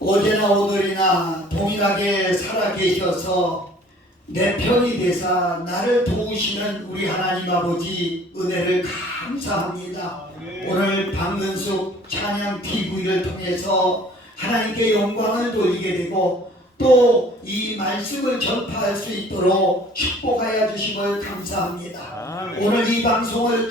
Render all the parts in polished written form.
어제나 오늘이나 동일하게 살아계셔서 내 편이 되사 나를 도우시는 우리 하나님 아버지 은혜를 감사합니다. 오늘 박문숙 찬양 TV를 통해서 하나님께 영광을 돌리게 되고 또 이 말씀을 전파할 수 있도록 축복하여 주심을 감사합니다. 오늘 이 방송을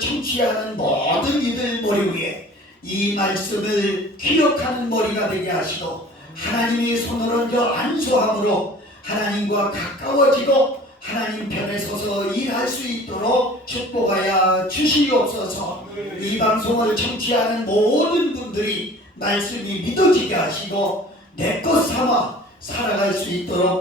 청취하는 모든 이들 머리 위에 이 말씀을 기억하는 머리가 되게 하시고 하나님이 손을 얹어 안수함으로 하나님과 가까워지고 하나님 편에 서서 일할 수 있도록 축복하여 주시옵소서. 이 방송을 청취하는 모든 분들이 말씀이 믿어지게 하시고 내 것 삼아 살아갈 수 있도록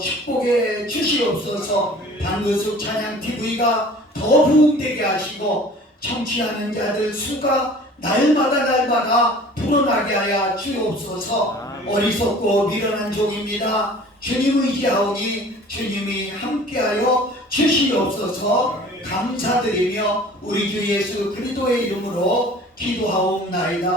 축복해 주시옵소서. 박문숙 찬양 TV가 더 부흥되게 하시고 청취하는 자들 수가 날마다 불어나게 하여 주옵소서. 어리석고 미련한 종입니다. 주님 의지하오니 주님이 함께하여 주시옵소서. 감사드리며 우리 주 예수 그리스도의 이름으로 기도하옵나이다.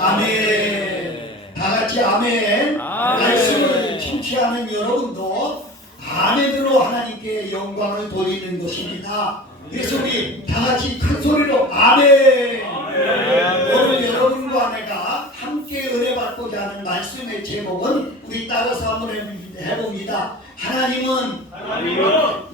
아멘. 다같이 아멘. 말씀을 청취하는 여러분도 아멘으로 하나님께 영광을 돌리는 것입니다. 그래서 우리 다같이 큰 소리로 아멘. 오늘 여러분과 내가 함께 은혜 받고자 하는 말씀의 제목은 우리 따라서 한번 해봅니다. 하나님은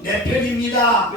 내 편입니다.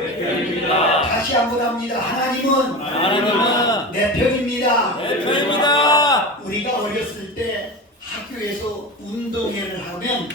다시 한번 합니다. 하나님은 내 편입니다. 우리가 어렸을 때 학교에서 운동회를 하면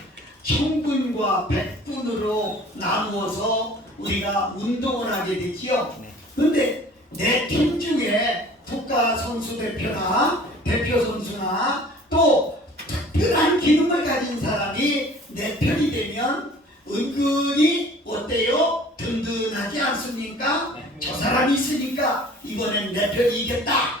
청군과 백군으로 나누어서 우리가 운동을 하게 되지요. 그런데 내 팀 중에 국가 선수 대표나 대표 선수나 또 특별한 기능을 가진 사람이 내 편이 되면 은근히 어때요? 든든하지 않습니까? 저 사람이 있으니까 이번엔 내 편이 이겼다,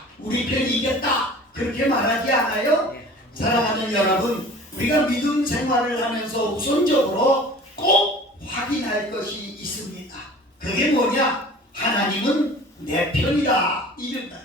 우리 편이 이겼다, 그렇게 말하지 않아요? 사랑하는 여러분, 우리가 믿음 생활을 하면서 우선적으로 꼭 확인할 것이 있습니다. 그게 뭐냐? 하나님은 내 편이다, 이른다.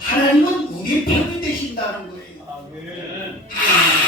하나님은 우리 편이 되신다는 거예요.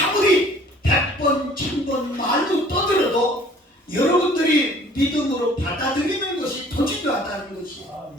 아무리 100번 1000번 말로 떠들어도 여러분들이 믿음으로 받아들이는 것이 더 중요하다는 것이에요.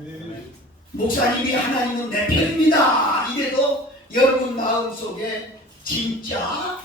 목사님이 하나님은 내 편입니다 이래도 여러분 마음속에 진짜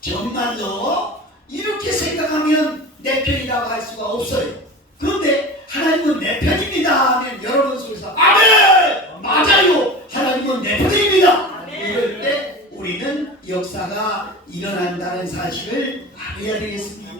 정말로 이렇게 생각하면 내 편이라고 할 수가 없어요. 그런데 하나님은 내 편입니다 하면 여러분 속에서 아멘! 맞아요! 하나님은 내 편입니다! 이럴 때 우리는 역사가 일어난다는 사실을 알아야 되겠습니다.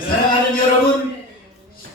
사랑하는 여러분,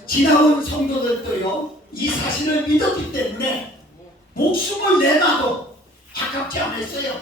지나온 성도들도요 이 사실을 믿었기 때문에 목숨을 내놔도 아깝지 않았어요.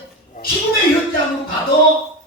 죽음의 현장으로 가도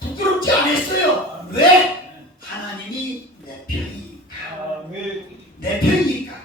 부끄럽지 않았어요. 왜? 하나님이 내 편이니까. 내 편이니까.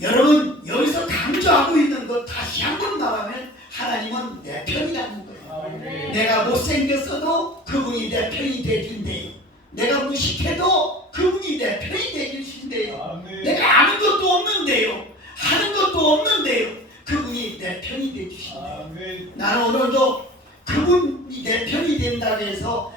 여러분, 여기서 강조하고 있는 것 다시 한번 말하면 하나님은 내 편이라는 거예요. 내가 못생겼어도 그분이 내 편이 되준대요. 내가 무식해도 그분이 내 편이 되주신대요. 내가 아는 것도 없는데요, 하는 것도 없는데요, 그분이 내 편이 되주신대요. 나는 오늘도 그분이 내 편이 된다고 해서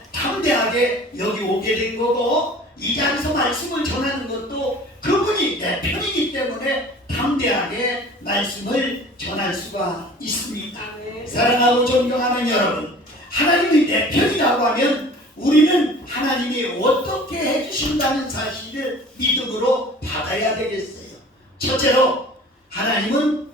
담대하게 여기 오게 된 거고, 이 자리에서 말씀을 전하는 것도 그분이 내 편이기 때문에 담대하게 말씀을 전할 수가 있습니다. 사랑하고 존경하는 여러분, 하나님이 내 편이라고 하면 우리는 하나님이 어떻게 해주신다는 사실을 믿음으로 받아야 되겠어요. 첫째로 하나님은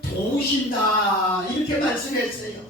도우신다 이렇게 말씀했어요.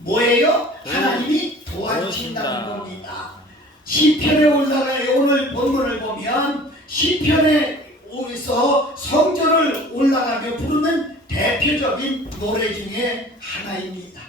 뭐예요? 하나님이 도와주신다는 겁니다. 시편에 올라가요. 오늘 본문을 보면 시편에 오서 성전을 올라가며 부르는 대표적인 노래 중에 하나입니다.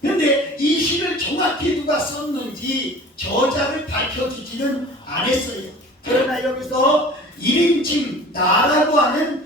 그런데 이 시를 정확히 누가 썼는지 저자를 밝혀주지는 않았어요. 그러나 여기서 1인칭 나라고 하는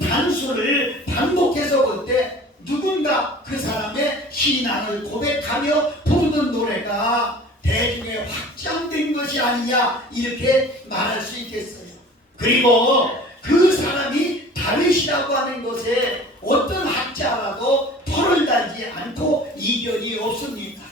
단수를 반복해서 볼 때 누군가 그 사람의 신앙을 고백하며 부르는 노래가 대중에 확장된 것이 아니냐 이렇게 말할 수 있겠어요. 그리고 그 사람이 다윗이라고 하는 것에 어떤 학자라도 털을 달지 않고 이견이 없습니다.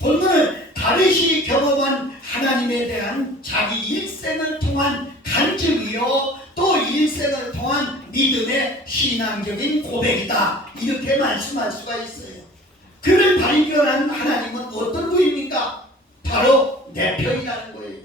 본문은 다윗이 경험한 하나님에 대한 자기 일생을 통한 간증이요 또 일생을 통한 믿음의 신앙적인 고백이다 이렇게 말씀할 수가 있어요. 그를 발견한 하나님은 어떤 분입니까? 바로 내 편이라는 거예요.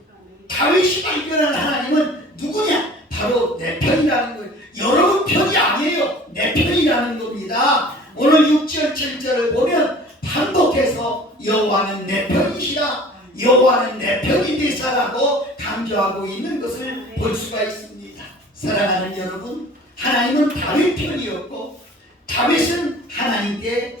다윗이 발견한 하나님은 누구냐? 바로 내 편이라는 거예요. 여러분 편이 아니에요. 내 편이라는 겁니다. 오늘 6절 7절을 보면 반복해서 여호와는 내 편이시라, 여호와는 내 편이 되사라고 강조하고 있는 것을 볼 수가 있습니다. 사랑하는 여러분, 하나님은 다윗 편이었고 다윗은 하나님께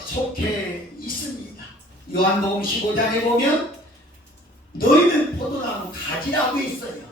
속해 있습니다. 요한복음 15장에 보면 너희는 포도나무 가지라고 있어요.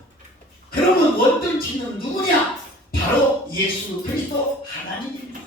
그러면 원등치는 누구냐? 바로 예수 그리스도 하나님입니다.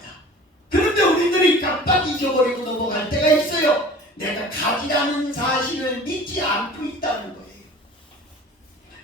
그런데 우리들이 깜빡 잊어버리고 넘어갈 때가 있어요. 내가 가지라는 사실을 믿지 않고 있다는 거예요.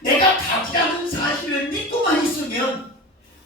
내가 가지라는 사실을 믿고만 있으면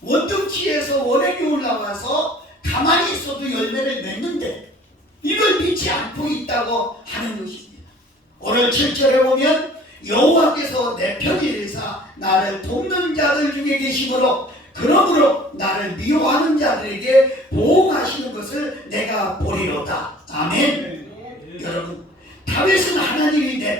원등치에서 원액이 올라와서 가만히 있어도 열매를 맺는데 이걸 믿지 않고 있다고 하는 것입니다. 오늘 7절에 보면 여호와께서 내 편이 되사 나를 돕는 자들 중에 계시므로 그러므로 나를 미워하는 자들에게 보응하시는 것을 내가 보리로다. 아멘. 여러분, 다윗은 하나님이 내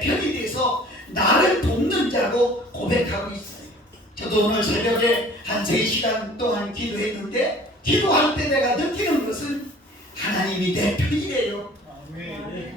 편이 돼서 나를 돕는 자고 고백하고 있어요. 저도 오늘 새벽에 한 3시간 동안 기도했는데 기도할 때 내가 느끼는 것은 하나님이 내 편이래요.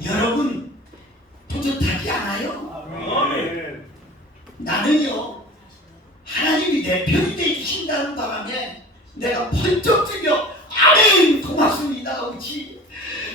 여러분 뿌듯하지 않아요? 나는요 하나님이 내 편이 되주신다는 바람에 내가 번쩍 뛰며 아멘 고맙습니다 아버지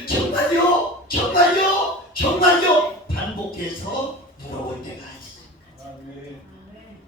정말요 정말요 정말요 반복해서 물어볼 때가 있어요.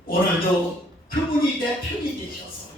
오늘도 그분이 내 편이 되셔서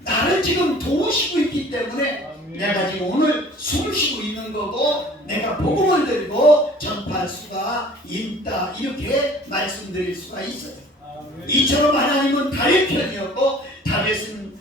나를 지금 도우시고 있기 때문에 내가 지금 오늘 숨을 쉬고 있는 거고 내가 복음을 들고 전파할 수가 있다 이렇게 말씀드릴 수가 있어요. 이처럼 하나님은 다윗 편이었고 다윗은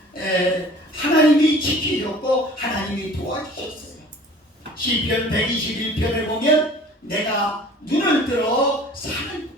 하나님이 지키셨고 하나님이 도와주셨어요. 시편 121편에 보면 내가 눈을 들어 사는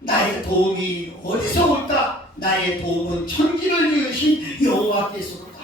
나의 도움이 어디서 올까? 나의 도움은 천지를 지으신 여호와께서로다.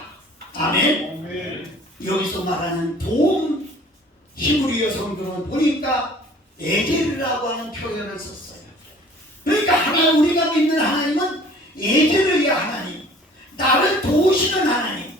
아멘. 여기서 말하는 도움 히브리어 성경을 보니까 에제르라고 하는 표현을 썼어요. 그러니까 하나님 우리가 믿는 하나님은 에제르의 하나님, 나를 도우시는 하나님.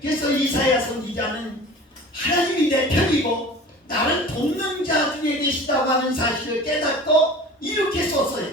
그래서 이사야 선지자는 하나님이 내 편이고 나를 돕는 자 중에 계시다고 하는 사실을 깨닫고 이렇게 썼어요.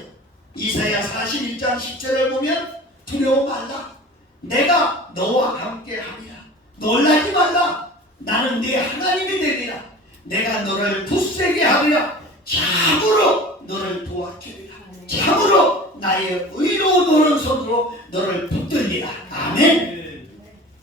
이사야 41장 10절을 보면 두려워 말라. 내가 너와 함께 함이라. 놀라지 말라. 나는 네 하나님이 되리라. 내가 너를 굳세게 하리라. 참으로 너를 도와주리라. 참으로 나의 의로운 오른손으로 너를 붙들리라. 아멘.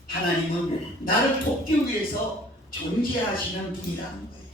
하나님은 나를 돕기 위해서 존재하시는 분이라는 거예요.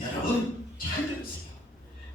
여러분 잘 들으세요.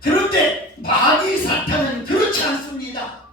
그런데 마귀 사탄은 그렇지 않습니다.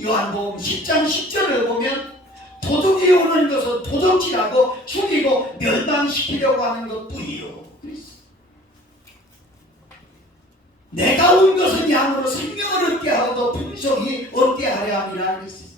요한복음 10장 10절을 보면 도둑이 오는 것은 도둑질하고 죽이고 멸망시키려고 하는 것뿐이요. 내가 온 것은 양으로 생명을 얻게 하고 풍성히 얻게 하려 함이라 그랬어요.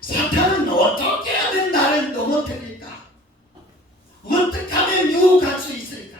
사탄은 어떻게 하면 나를 넘어뜨릴까? 어떻게 하면 유혹할 수 있을까?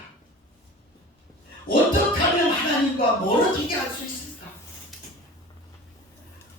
어떻게 하면 하나님과 멀어지게 할 수 있을까?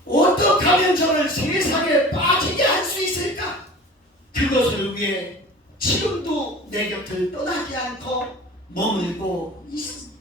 어떻게 하면 저를 세상에 빠지게 할 수 있을까? 그것을 위해 지금도 내 곁을 떠나지 않고 머물고 있습니다.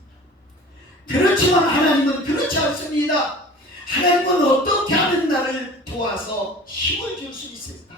그렇지만 하나님은 그렇지 않습니다. 하나님은 어떻게 하면 나를 도와서 힘을 줄 수 있을까?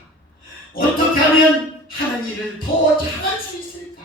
어떻게 하면 하는 일을 더 잘할 수 있을까?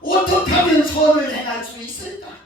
어떻게 하면 선을 행할 수 있을까?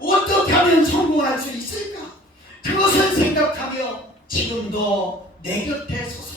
어떻게 하면 성공할 수 있을까? 그것을 생각하며 지금도 내 곁에 서서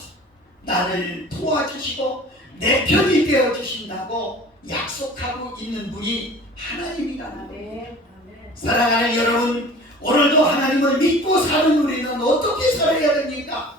나를 도와주시고 내 편이 되어주신다고 약속하고 있는 분이 하나님이라는 거예요. 사랑하는 여러분, 오늘도 하나님을 믿고 사는 우리는 어떻게 살아야 됩니까?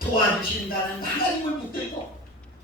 도와주신다는 하나님을 붙들고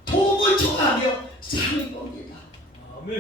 도움을 청하며 사는 겁니다.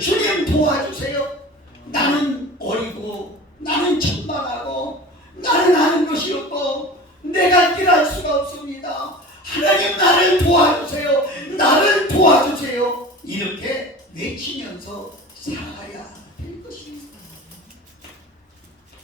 주님 도와주세요. 나는 어리고 나는 천만하고 나는 아는 것이 없고 내가 일할 수가 없습니다. 하나님 나를 도와주세요. 나를 도와주세요. 이렇게 외치면서 살아야 될 것입니다.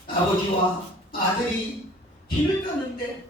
아버지와 아들이 길을 가는데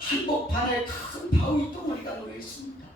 한복판에 큰 바위 덩어리가 놓여 있습니다.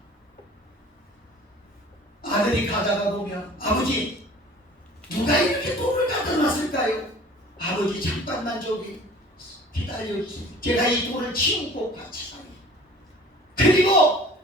아들이 가다가 보면 아버지 누가 이렇게 돌을 갖다 놨을까요? 아버지 잠깐만 저기 기다려주세요. 제가 이 돌을 치우고 같이 가요. 그리고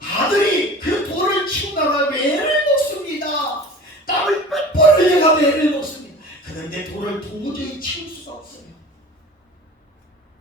아들이 그 돌을 치우다가 매를 먹습니다. 땀을 뻘뻘 흘려가 매를 먹습니다. 그런데 돌을 도저히 치울 수가 없어요.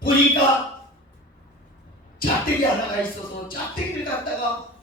보니까 짝대기 하나가 있어서 짝대기를 갖다가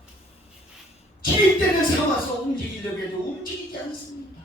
기립대를 삼아서 움직이려고 해도 움직이지 않습니다.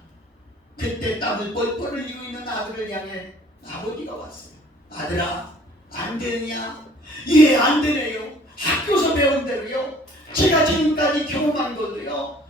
그때 땀을 뻘뻘 흘리고 있는 아들을 향해 아버지가 왔어요. 아들아, 안 되느냐? 예, 안 되네요. 학교에서 배운 대로요. 제가 지금까지 경험한 걸로요.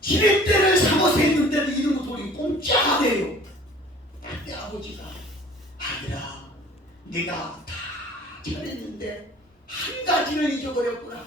기립대를 삼아서 했는데도 이런 돌이 공짜 안 해요. 그때 아버지가 아들아, 내가 다 잘했는데 한 가지를 잊어버렸구나.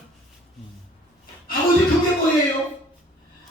아버지 그게 뭐예요?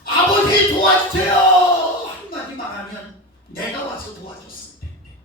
아버지 도와주세요 한마디만 하면 내가 와서 도와줬을 텐데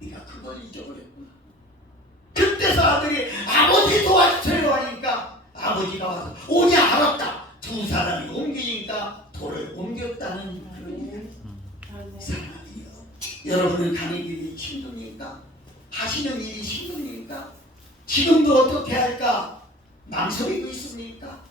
네가 그걸 잊어버렸구나. 그때서 아들이 아버지 도와주세요 하니까 아버지가 와서 오냐 알았다. 두 사람이 옮기니까 돌을 옮겼다는 그런 사람이요. 여러분은 가는 길이 힘듭니까? 하시는 일이 힘듭니까? 지금도 어떻게 할까 망설이고 있습니까?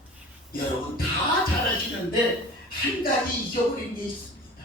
여러분 다 잘하시는데 한 가지 잊어버린 게 있습니다.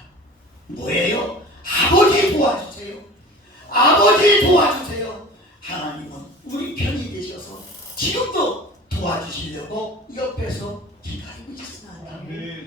뭐예요? 아버지 도와주세요. 아버지 도와주세요. 하나님은 우리 편이 되셔서 지금도 도와주시려고 옆에서 기다리고 있습니다.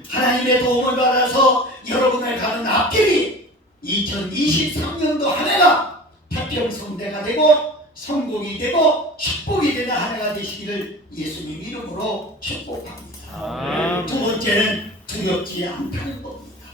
하나님의 도움을 받아서 여러분의 가는 앞길이 2023년도 한 해가 태평성대가 되고 성공이 되고 축복이 되는 한 해가 되시기를 예수님 이름으로 축복합니다. 두 번째는 두렵지 않다는 겁니다.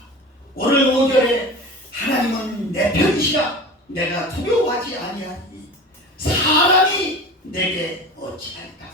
오늘 5절에 하나님은 내 편이시라 내가 두려워하지 아니하니 사람이 내게 어찌할까.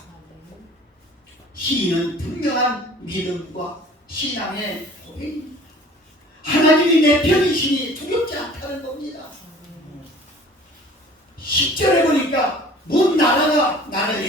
시인은 분명한 믿음과 신앙의 고백입니다. 하나님이 내 편이시니 두렵지 않다는 겁니다. 10절에 보니까 문 나라가 나를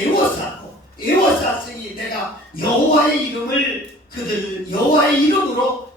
애워쌌으니 내가 여호와의 이름으로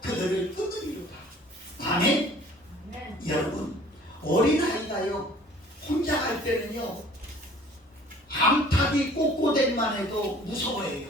그들을 끊으리로다. 아멘. 여러분 어린아이가요 혼자 갈 때는요 암탉이 꼬꼬댁만 해도 무서워해요.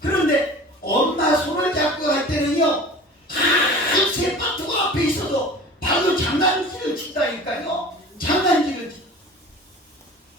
그런데 엄마 손을 잡고 갈 때는요 큰 새파투가 앞에 있어도 바로 장난질을 친다니까요. 장난질을 치.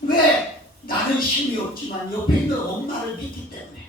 왜? 나는 힘이 없지만 옆에 있는 엄마를 믿기 때문에,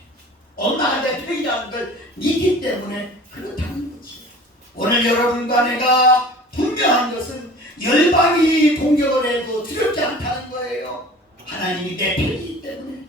엄마가 내 편이라는 걸 믿기 때문에 그렇다는 거지. 오늘 여러분과 내가 분명한 것은 열방이 공격을 해도 두렵지 않다는 거예요. 하나님이 내 편이기 때문에.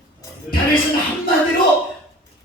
다윗은 한마디로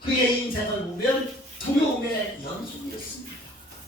그의 인생을 보면 두려움의 연속이었습니다.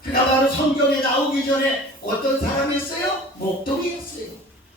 그가 바로 성경에 나오기 전에 어떤 사람이었어요? 목동이었어요.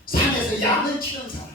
산에서 양을 치는 사람.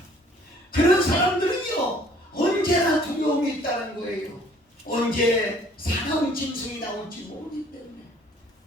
그런 사람들은요 언제나 두려움이 있다는 거예요. 언제 사나운 짐승이 나올지 모르기 때문에.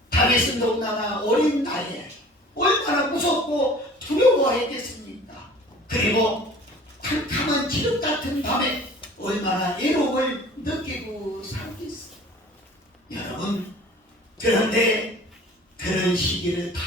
다윗은 더구나 어린 나이에 얼마나 무섭고 두려워했겠습니까? 그리고 캄캄한 지륵 같은 밤에 얼마나 애로움을 느끼고 살겠어요. 여러분 그런데 그런 시기를 다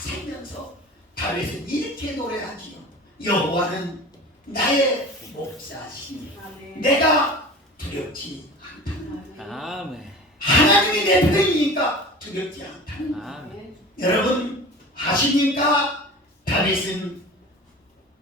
살면서 다윗은 이렇게 노래하지요. 여호와는 나의 목자시니 내가 두렵지 않다. 아멘. 하나님이 내 편이니까 두렵지 않다. 아멘. 여러분 아십니까? 다윗은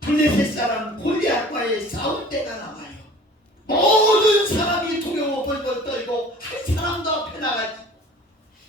블레셋 사람 골리앗과의 싸울 때가 나와요. 모든 사람이 두려워 벌벌 떨고 한 사람도 앞에 나가지.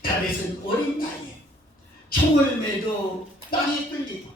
다윗은 어린 나이에 총을 매도 땅에 끌리고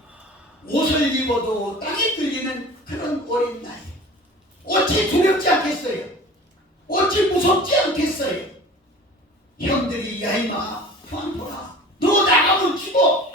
옷을 입어도 땅에 끌리는 그런 어린 나이. 어찌 두렵지 않겠어요? 어찌 무섭지 않겠어요? 형들이 야 이마 포항포라 너 나가면 죽어.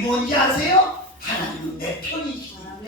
뭔지 아세요? 하나님은 내 편이시니까.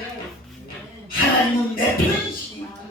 하나님은 내 편이시니까.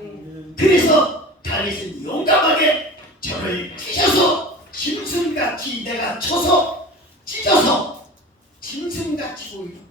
그래서 다윗은 용감하게 저를 찢어서 짐승같이 내가 쳐서 찢어서 짐승같이 보이는 거예요.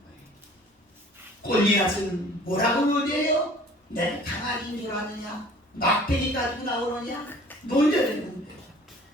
골리앗은 뭐라고 놀려요? 내가 강아지인 줄 아느냐? 막대기 가지고 나오느냐? 놀려댔는데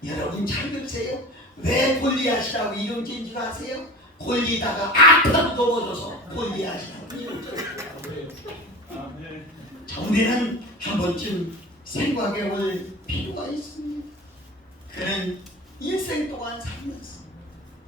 여러분 잘 들으세요. 왜 골리앗이라고 이름 지은 줄 아세요? 골리다가 악하고 넘어져서 골리앗이라고 이름 지었어요. 우리는 한 번쯤 생각해 볼 필요가 있습니다. 그는 일생 동안 살면서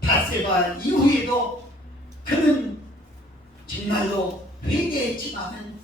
밧세바 이후에도 그는 정말로 회개했지만은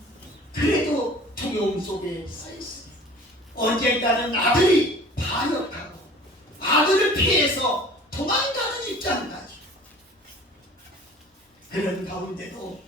그래도 두려움 속에 쌓였어요. 언젠가는 아들이 반역하고 아들을 피해서 도망가는 입장까지. 그런 가운데도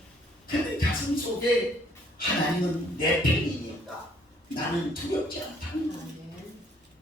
그는 가슴 속에 하나님은 내 편이니까 나는 두렵지 않다.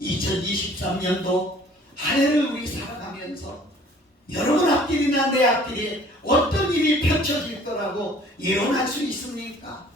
2023년도 한 해를 우리 살아가면서 여러분 앞길이나 내 앞길에 어떤 일이 펼쳐질 거라고 예언할 수 있습니까?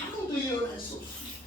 아무도 예언할 수 없습니다.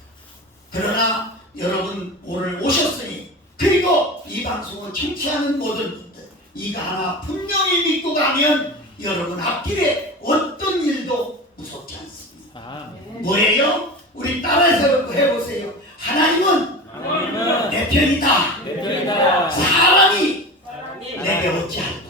그러나 여러분 오늘 오셨으니 그리고 이 방송을 청취하는 모든 분들 이거 하나 분명히 믿고 가면 여러분 앞길에 어떤 일도 무섭지 않습니다. 뭐예요? 우리 따라서 해보세요. 하나님은 내 편이다. 사람이 내게 어찌할꼬.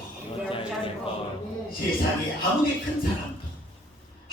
세상에 아무리 큰 사람도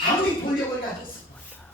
아무리 권력을 가졌어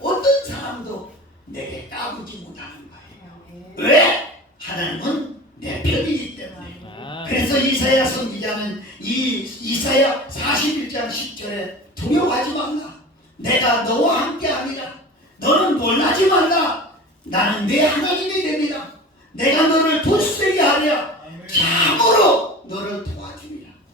어떤 사람도 내게 까부지 못하는 거예요. 왜? 하나님은 내 편이기 때문에. 그래서 이사야 선지자는 이사야 41장 10절에 두려워하지 말라. 내가 너와 함께 하리라. 너는 놀라지 말라. 나는 내 하나님이 되리라. 내가 너를 돌세게 하리라. 참으로 너를 도와주리라.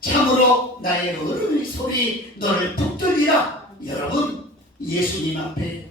참으로 나의 어른의 소리 너를 붙들리라. 여러분 예수님 앞에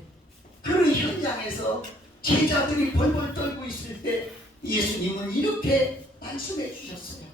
그런 현장에서 제자들이 벌벌 떨고 있을 때 예수님은 이렇게 말씀해 주셨어요.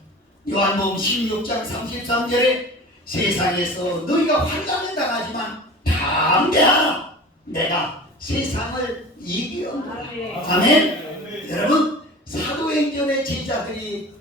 요한복음 16장 33절에 세상에서 너희가 환난을 당하지만 담대하라. 내가 세상을 이기었노라. 아멘. 여러분 사도행전의 제자들이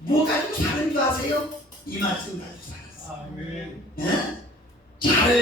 뭐 가지고 사는 줄 아세요? 이 말씀 가지고 살았어요.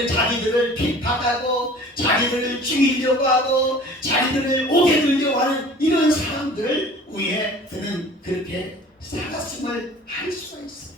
자기들을 비판하고 자기들을 죽이려고 하고 자기들을 오게 들려고 하는 이런 사람들 위에 그는 그렇게 살았음을 알 수가 있어요.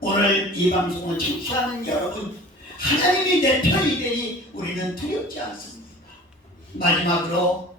오늘 이 방송을 청취하는 여러분 하나님이 내 편이 되니 우리는 두렵지 않습니다. 마지막으로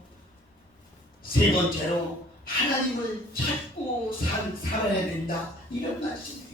세 번째로 하나님을 찾고 살아야 된다 이런 말씀이에요.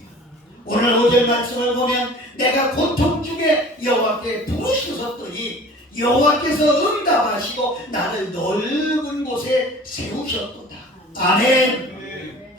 오늘 5절 말씀을 보면 내가 고통 중에 여호와께 부르셨더니 여호와께서 응답하시고 나를 넓은 곳에 세우셨도다. 아멘.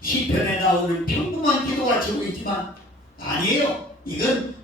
시편에 나오는 평범한 기도같이 보이지만 아니에요. 이건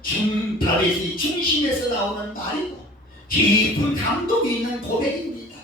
다윗이 중심에서 나오는 말이고 깊은 감동이 있는 고백입니다.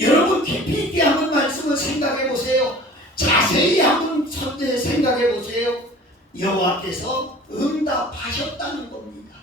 여러분 깊이 있게 한번 말씀을 생각해 보세요. 자세히 한번 생각해 보세요. 여호와께서 응답하셨다는 겁니다.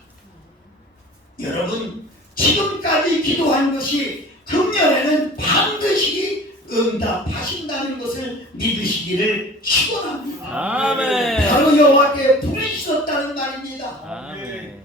여러분 지금까지 기도한 것이 금년에는 반드시 응답하신다는 것을 믿으시기를 축원합니다. 아멘. 바로 여호와께 부르셨다는 말입니다. 아멘.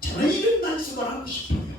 저는 이런 말씀을 하고 싶어요.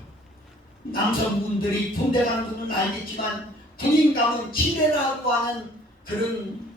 남성분들이 군대 가는 분은 알겠지만 군인 가면 지뢰라고 하는 그런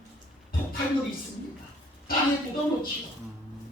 폭발물이 있습니다. 땅에 묻어놓지요.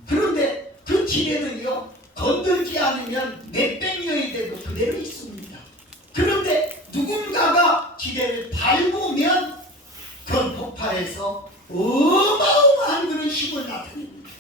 그런데 그 지뢰는요 건들지 않으면 몇백 년이 돼도 그대로 있습니다. 그런데 누군가가 지뢰를 밟으면 그 폭발해서 어마어마한 그런 힘을 나타냅니다.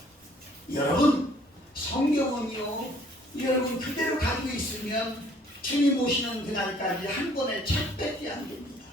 여러분 성경은요 여러분 그대로 가지고 있으면 주님 오시는 그날까지 한 번에 착밖에 안 됩니다.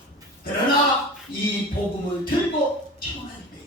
그러나 이 복음을 들고 청할 때에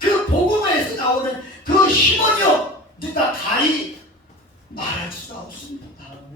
그 복음에서 나오는 그 힘은요 누가 가히 말할 수가 없습니다.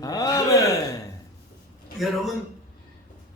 아멘. 여러분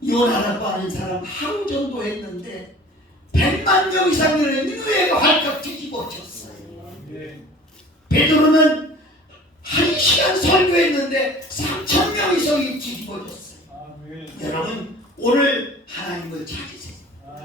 요나라고 하는 사람 하루 정도 했는데 100만 명 이상을 니느웨가 활짝 뒤집어졌어요. 베드로는 1시간 설교했는데 3,000명이서 뒤집어졌어요. 여러분 오늘 하나님을 찾으세요.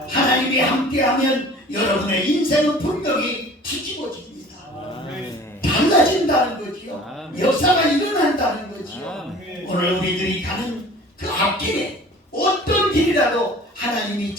하나님이 함께하면 여러분의 인생은 분명히 뒤집어집니다. 아멘. 달라진다는 거지요. 아멘. 역사가 일어난다는 거지요. 아멘. 오늘 우리들이 가는 그 앞길에 어떤 길이라도 하나님만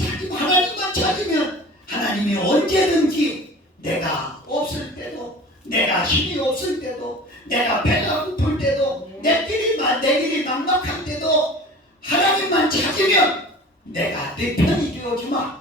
찾으면 하나님이 언제든지 내가 없을 때도, 내가 힘이 없을 때도, 내가 배가 고플 때도, 내 길이 막막할 때도 하나님만 찾으면 내가 네 편이 되어주마.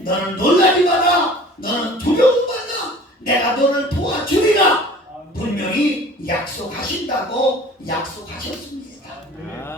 너는 놀라지 마라. 너는 두려움 마라. 내가 너를 도와주리라. 분명히 약속하신다고 약속하셨습니다.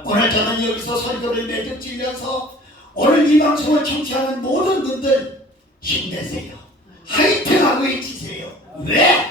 오늘 저는 여기서 설교를 매듭지면서 오늘 이 방송을 청취하는 모든 분들 힘내세요. 화이팅하고 외치세요. 왜?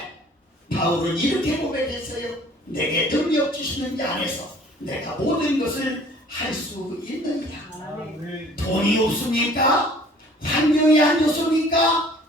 바울은 이렇게 고백했어요. 내게 능력 주시는 자 안에서 내가 모든 것을 할 수 있느니라. 돈이 없습니까? 환경이 안 좋습니까?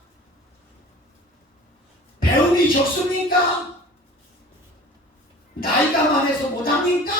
배움이 적습니까? 나이가 많아서 못합니까?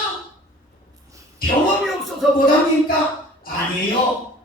경험이 없어서 못합니까? 아니에요.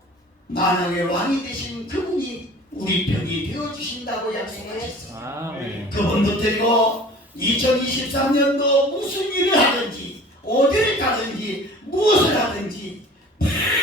만왕의 왕이 되신 그분이 우리 편이 되어주신다고 약속하셨어요. 아멘. 그분 붙들고 2023년도 무슨 일을 하든지 어디를 가든지 무엇을 하든지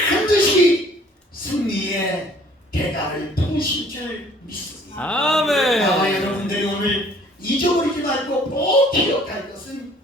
반드시 승리의 대가를 부으실 줄 믿습니다. 아멘. 나와 여러분들이 오늘 잊어버리지 말고 꼭 기억할 것은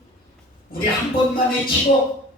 우리 한 번만 외치고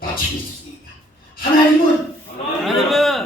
마치겠습니다. 하나님은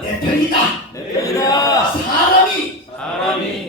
내 편이다. 내 편이다. 사람이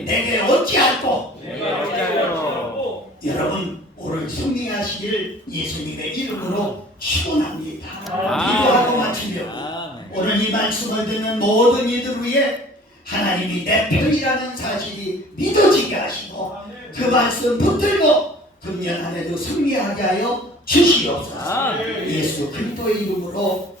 내게 어찌할꼬. 내가 어찌하리요. 여러분 오늘 승리하시길 예수님의 이름으로 축원합니다. 아멘. 기도하고 마치려고 아멘. 오늘 이 말씀을 듣는 모든 이들 위해 하나님이 내 편이라는 사실이 믿어지게 하시고 그 말씀 붙들고 금년 한 해도 승리하게 하여 주시옵소서. 아멘. 예수 그리스도의 이름으로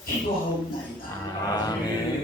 기도하옵나이다. 아멘.